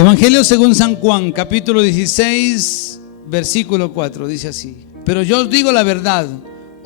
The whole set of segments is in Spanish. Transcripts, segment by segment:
Evangelio según San Juan, capítulo 16, versículo 4, dice así: pero yo os digo la verdad,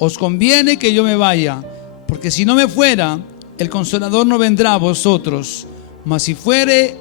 os conviene que yo me vaya, porque si no me fuera, el Consolador no vendrá a vosotros, mas si fuere,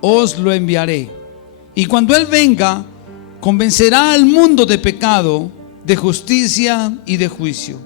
os lo enviaré. Y cuando Él venga, convencerá al mundo de pecado, de justicia y de juicio.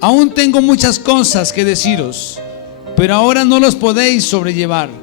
Aún tengo muchas cosas que deciros, pero ahora no los podéis sobrellevar.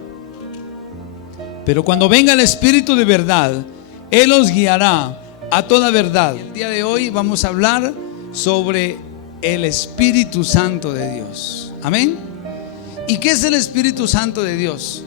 Pero cuando venga el Espíritu de verdad, Él os guiará a toda verdad. El día de hoy vamos a hablar sobre el Espíritu Santo de Dios. Amén. ¿Y qué es el Espíritu Santo de Dios?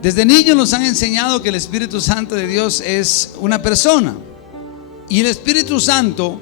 Desde niños nos han enseñado que el Espíritu Santo de Dios es una persona. Y el Espíritu Santo,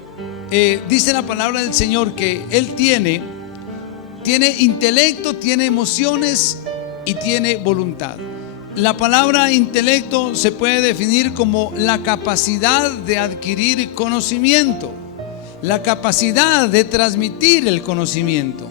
dice la palabra del Señor que Él tiene intelecto, tiene emociones y tiene voluntad. La palabra intelecto se puede definir como la capacidad de adquirir conocimiento, la capacidad de transmitir el conocimiento.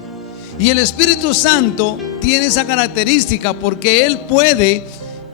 Y el Espíritu Santo tiene esa característica porque Él puede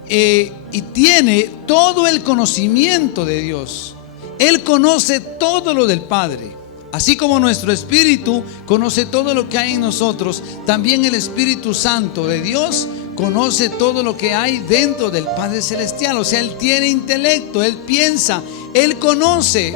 y tiene todo el conocimiento de Dios. Él conoce todo lo del Padre. Así como nuestro espíritu conoce todo lo que hay en nosotros, también el Espíritu Santo de Dios conoce todo lo que hay dentro del Padre Celestial. O sea, Él tiene intelecto, Él piensa, Él conoce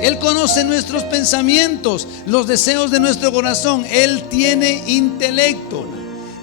nuestros pensamientos, los deseos de nuestro corazón. Él tiene intelecto.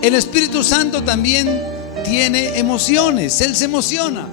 El Espíritu Santo también tiene emociones, Él se emociona.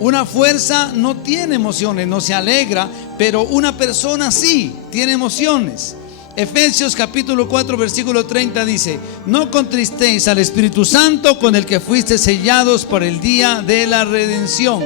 Una fuerza no tiene emociones, no se alegra, pero una persona sí tiene emociones. Efesios capítulo 4 versículo 30 dice: no contristéis al Espíritu Santo, con el que fuiste sellados para el día de la redención.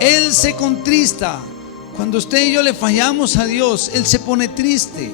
Él se contrista. Cuando usted y yo le fallamos a Dios, Él se pone triste.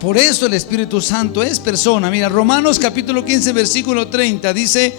Por eso el Espíritu Santo es persona. Mira, Romanos capítulo 15 versículo 30 dice: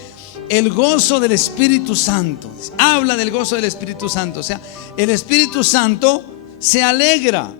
el gozo del Espíritu Santo. Habla del gozo del Espíritu Santo. O sea, el Espíritu Santo se alegra.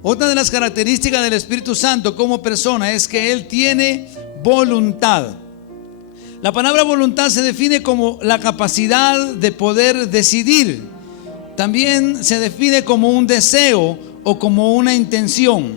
Otra de las características del Espíritu Santo como persona es que Él tiene voluntad. La palabra voluntad se define como la capacidad de poder decidir. También se define como un deseo o como una intención.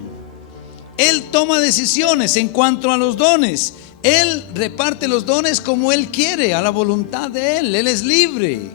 Él toma decisiones en cuanto a los dones. Él reparte los dones como Él quiere, a la voluntad de Él. Él es libre.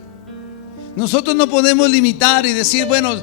Nosotros no podemos limitar y decir, bueno,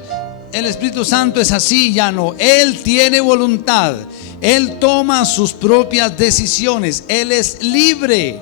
el Espíritu Santo es así, ya no. Él tiene voluntad. Él toma sus propias decisiones. Él es libre.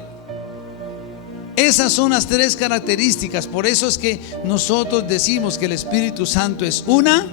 Esas son las tres características. Por eso es que nosotros decimos que el Espíritu Santo es una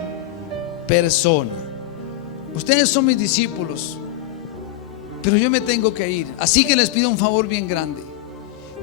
persona. Ustedes son mis discípulos, pero yo me tengo que ir. Así que les pido un favor bien grande.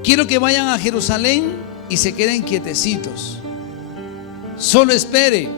Quiero que vayan a Jerusalén y se queden quietecitos. Solo espere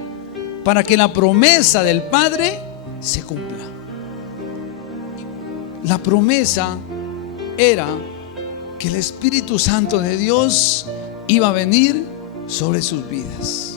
para que la promesa del Padre se cumpla. La promesa era que el Espíritu Santo de Dios iba a venir sobre sus vidas.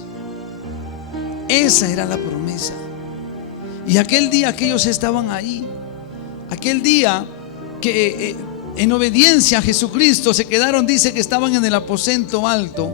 Esa era la promesa. Y aquel día que ellos estaban ahí, aquel día que en obediencia a Jesucristo se quedaron, dice que estaban en el aposento alto,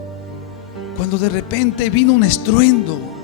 cuando de repente vino un estruendo.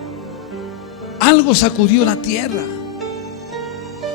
Algo sacudió la tierra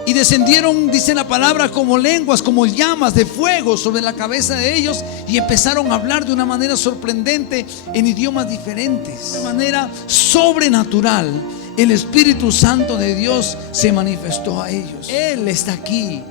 y descendieron, dice la palabra, como lenguas, como llamas de fuego sobre la cabeza de ellos, y empezaron a hablar de una manera sorprendente en idiomas diferentes. De manera sobrenatural, el Espíritu Santo de Dios se manifestó a ellos. Él está aquí.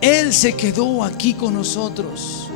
Él se quedó aquí con nosotros.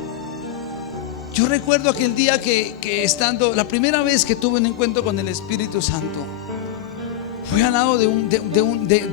Yo recuerdo aquel día que estando, la primera vez que tuve un encuentro con el Espíritu Santo, fui al lado de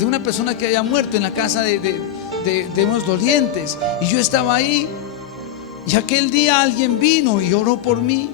una persona que había muerto en la casa de unos dolientes. Y yo estaba ahí. Y aquel día alguien vino y oró por mí.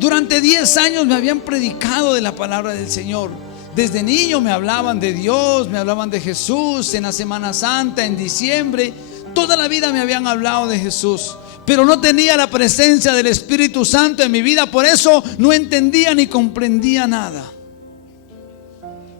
Durante 10 años me habían predicado de la palabra del Señor. Desde niño me hablaban de Dios, me hablaban de Jesús. En la Semana Santa, en diciembre, toda la vida me habían hablado de Jesús. Pero no tenía la presencia del Espíritu Santo en mi vida. Por eso no entendía ni comprendía nada.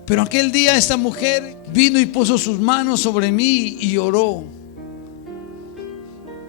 Pero aquel día esta mujer vino y puso sus manos sobre mí y oró.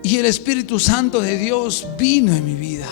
Y el Espíritu Santo de Dios vino en mi vida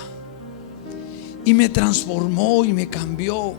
y me transformó y me cambió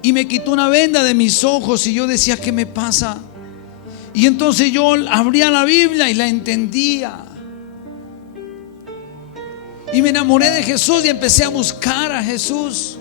y me quitó una venda de mis ojos. Y yo decía, ¿qué me pasa? Y entonces yo abría la Biblia y la entendía. Y me enamoré de Jesús y empecé a buscar a Jesús.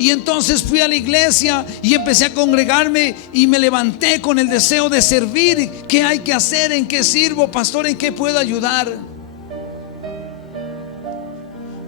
Y entonces fui a la iglesia y empecé a congregarme y me levanté con el deseo de servir. ¿Qué hay que hacer? ¿En qué sirvo, pastor? ¿En qué puedo ayudar?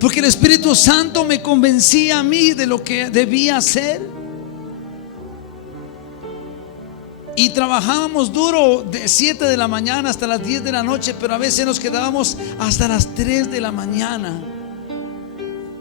Porque el Espíritu Santo me convencía a mí de lo que debía hacer. Y trabajábamos duro de 7 de la mañana hasta las 10 de la noche, pero a veces nos quedábamos hasta las 3 de la mañana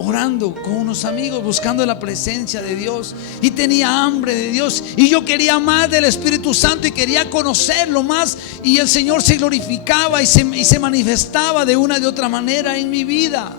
orando con unos amigos, buscando la presencia de Dios. Y tenía hambre de Dios y yo quería más del Espíritu Santo y quería conocerlo más. Y el Señor se glorificaba y se manifestaba de una de otra manera en mi vida.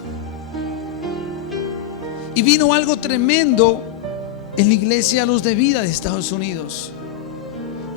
Y vino algo tremendo en la iglesia Luz de Vida de Estados Unidos.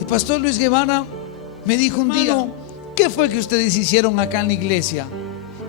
El pastor Luis Guevara me dijo un día: ¿qué fue que ustedes hicieron acá en la iglesia?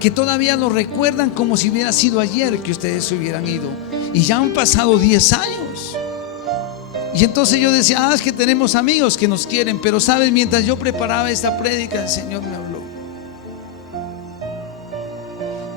Que todavía lo recuerdan como si hubiera sido ayer que ustedes se hubieran ido. Y ya han pasado 10 años. Y entonces yo decía, es que tenemos amigos que nos quieren. Pero sabes, mientras yo preparaba esta prédica, el Señor me habló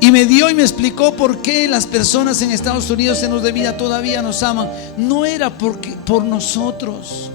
y me dio y me explicó por qué las personas en Estados Unidos en Luz de Vida todavía nos aman. No era por nosotros,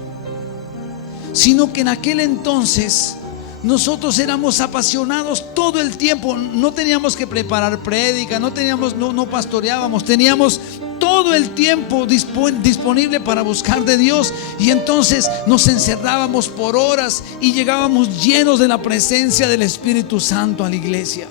sino que en aquel entonces nosotros éramos apasionados todo el tiempo. No teníamos que preparar prédica, no pastoreábamos, teníamos todo el tiempo disponible para buscar de Dios. Y entonces nos encerrábamos por horas y llegábamos llenos de la presencia del Espíritu Santo a la iglesia.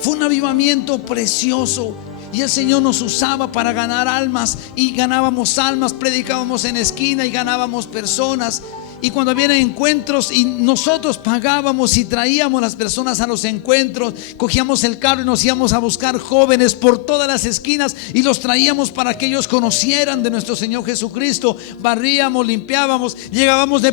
Fue un avivamiento precioso. Y el Señor nos usaba para ganar almas. Y ganábamos almas, predicábamos en esquina y ganábamos personas. Y cuando había encuentros y nosotros pagábamos y traíamos las personas a los encuentros, cogíamos el carro y nos íbamos a buscar jóvenes por todas las esquinas y los traíamos para que ellos conocieran de nuestro Señor Jesucristo. Barríamos, limpiábamos, llegábamos de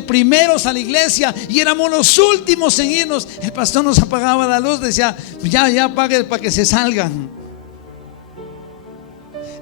primeros a la iglesia y éramos los últimos en irnos. El pastor nos apagaba la luz, decía, ya apague para que se salgan.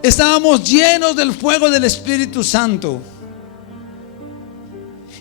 Estábamos llenos del fuego del Espíritu Santo.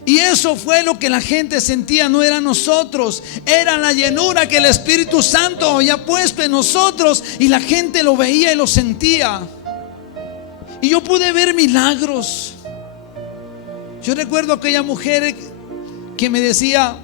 Y eso fue lo que la gente sentía. No era nosotros, era la llenura que el Espíritu Santo había puesto en nosotros. Y la gente lo veía y lo sentía. Y yo pude ver milagros. Yo recuerdo aquella mujer que me decía,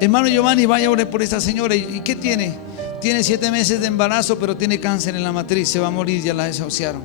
hermano Giovanni, vaya, ore por esta señora. ¿Y qué tiene? Tiene 7 meses de embarazo, pero tiene cáncer en la matriz, se va a morir, ya la desahuciaron.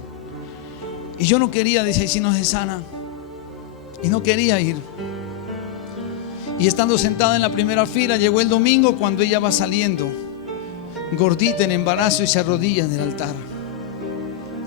Y yo no quería, dice, si no se sana. Y no quería ir. Y estando sentada en la primera fila, llegó el domingo cuando ella va saliendo, gordita en embarazo, y se arrodilla en el altar.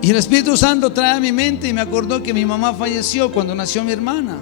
Y el Espíritu Santo trae a mi mente y me acordó que mi mamá falleció cuando nació mi hermana.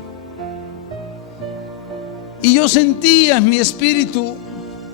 Y yo sentía en mi espíritu,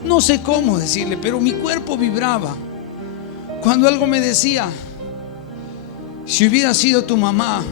no sé cómo decirle, pero mi cuerpo vibraba cuando algo me decía: si hubiera sido tu mamá,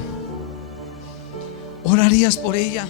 ¿orarías por ella?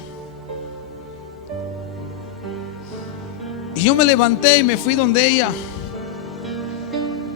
Y yo me levanté y me fui donde ella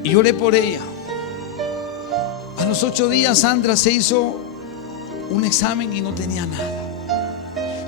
y oré por ella. A los 8 días Sandra se hizo un examen y no tenía nada.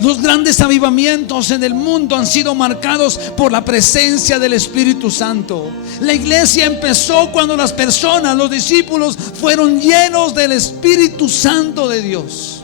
Los grandes avivamientos en el mundo han sido marcados por la presencia del Espíritu Santo. La iglesia empezó cuando las personas, los discípulos, fueron llenos del Espíritu Santo de Dios.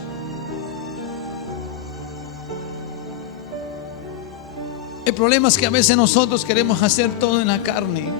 El problema es que a veces nosotros queremos hacer todo en la carne.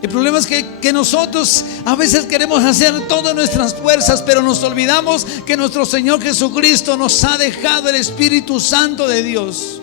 El problema es que nosotros a veces queremos hacer todas nuestras fuerzas, pero nos olvidamos que nuestro Señor Jesucristo nos ha dejado el Espíritu Santo de Dios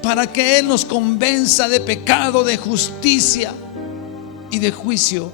para que Él nos convenza de pecado, de justicia y de juicio.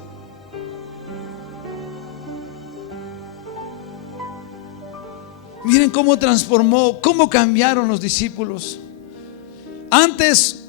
Miren cómo transformó, cómo cambiaron los discípulos. Antes,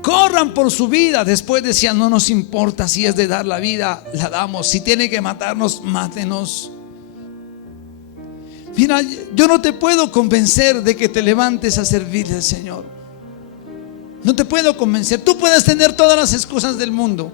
corran por su vida. Después decían, no nos importa, si es de dar la vida, la damos. Si tiene que matarnos, mátenos. Mira, yo no te puedo convencer de que te levantes a servirle al Señor. No te puedo convencer. Tú puedes tener todas las excusas del mundo.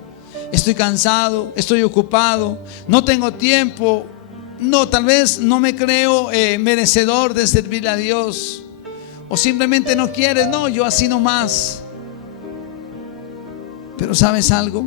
Estoy cansado, estoy ocupado, no tengo tiempo. No, tal vez no me creo merecedor de servirle a Dios. O simplemente no quieres. No, yo así nomás. Pero ¿sabes algo?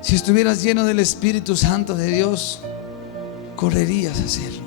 Si estuvieras lleno del Espíritu Santo de Dios, correrías a hacerlo.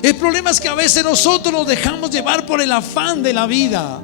El problema es que a veces nosotros nos dejamos llevar por el afán de la vida,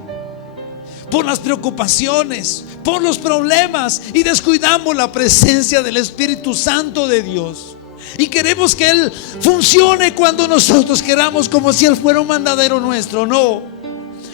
por las preocupaciones, por los problemas, y descuidamos la presencia del Espíritu Santo de Dios. Y queremos que Él funcione cuando nosotros queramos, como si Él fuera un mandadero nuestro. No,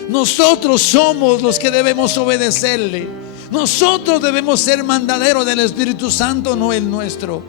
nosotros somos los que debemos obedecerle. Nosotros debemos ser mandaderos del Espíritu Santo, no el nuestro.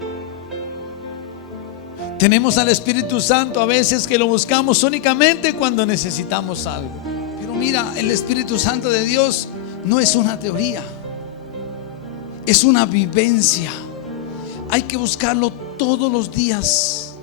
Tenemos al Espíritu Santo a veces que lo buscamos únicamente cuando necesitamos algo. Pero mira, el Espíritu Santo de Dios no es una teoría, es una vivencia. Hay que buscarlo todos los días.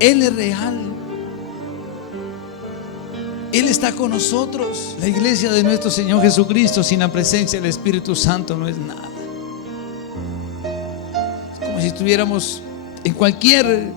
Él es real. Él está con nosotros. La iglesia de nuestro Señor Jesucristo sin la presencia del Espíritu Santo no es nada. Es como si estuviéramos en cualquier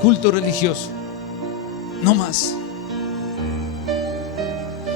culto religioso, no más.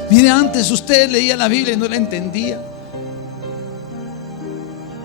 Mire, antes usted leía la Biblia y no la entendía.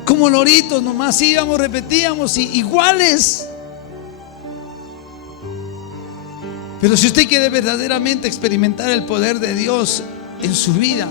Como loritos nomás íbamos, repetíamos y iguales. Pero si usted quiere verdaderamente experimentar el poder de Dios en su vida,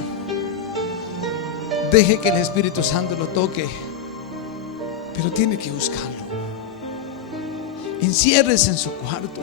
deje que el Espíritu Santo lo toque. Pero tiene que buscarlo. Enciérrese en su cuarto.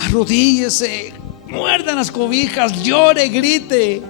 Arrodíllese, muerda las cobijas, llore, grite.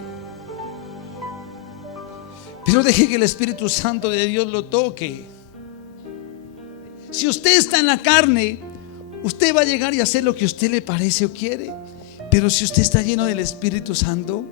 Pero deje que el Espíritu Santo de Dios lo toque. Si usted está en la carne, usted va a llegar y hacer lo que a usted le parece o quiere. Pero si usted está lleno del Espíritu Santo,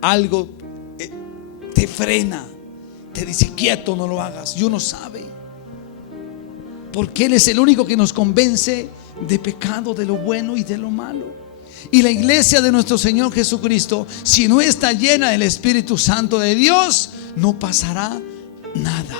algo te frena, te dice quieto, no lo hagas. Y uno sabe, porque Él es el único que nos convence de pecado, de lo bueno y de lo malo. Y la iglesia de nuestro Señor Jesucristo, si no está llena del Espíritu Santo de Dios, no pasará nada.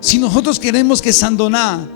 Si nosotros queremos que Sandoná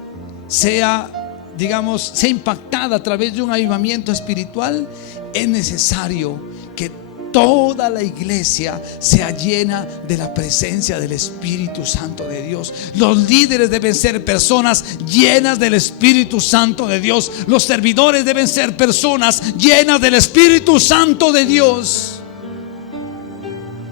sea, digamos, sea impactada a través de un avivamiento espiritual, es necesario que toda la iglesia sea llena de la presencia del Espíritu Santo de Dios. Los líderes deben ser personas llenas del Espíritu Santo de Dios. Los servidores deben ser personas llenas del Espíritu Santo de Dios.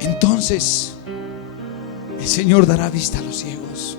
Entonces el Señor dará vista a los ciegos,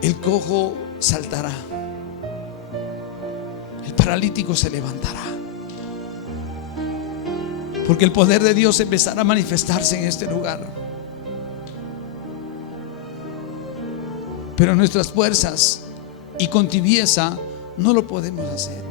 el cojo saltará, el paralítico se levantará, porque el poder de Dios empezará a manifestarse en este lugar. Pero nuestras fuerzas y con tibieza no lo podemos hacer.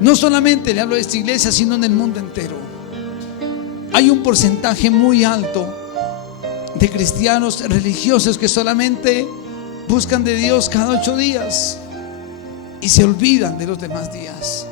No solamente le hablo de esta iglesia, sino en el mundo entero. Hay un porcentaje muy alto de cristianos religiosos que solamente buscan de Dios cada 8 días y se olvidan de los demás días.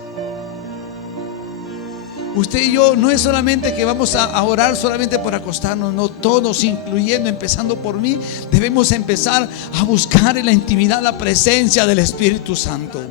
Usted y yo no es solamente que vamos a orar solamente por acostarnos, no, todos, incluyendo, empezando por mí, debemos empezar a buscar en la intimidad la presencia del Espíritu Santo.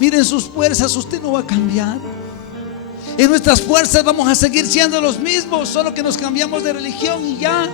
Miren, sus fuerzas usted no va a cambiar. En nuestras fuerzas vamos a seguir siendo los mismos, solo que nos cambiamos de religión y ya.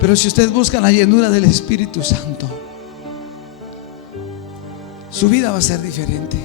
Pero si usted busca la llenura del Espíritu Santo, su vida va a ser diferente.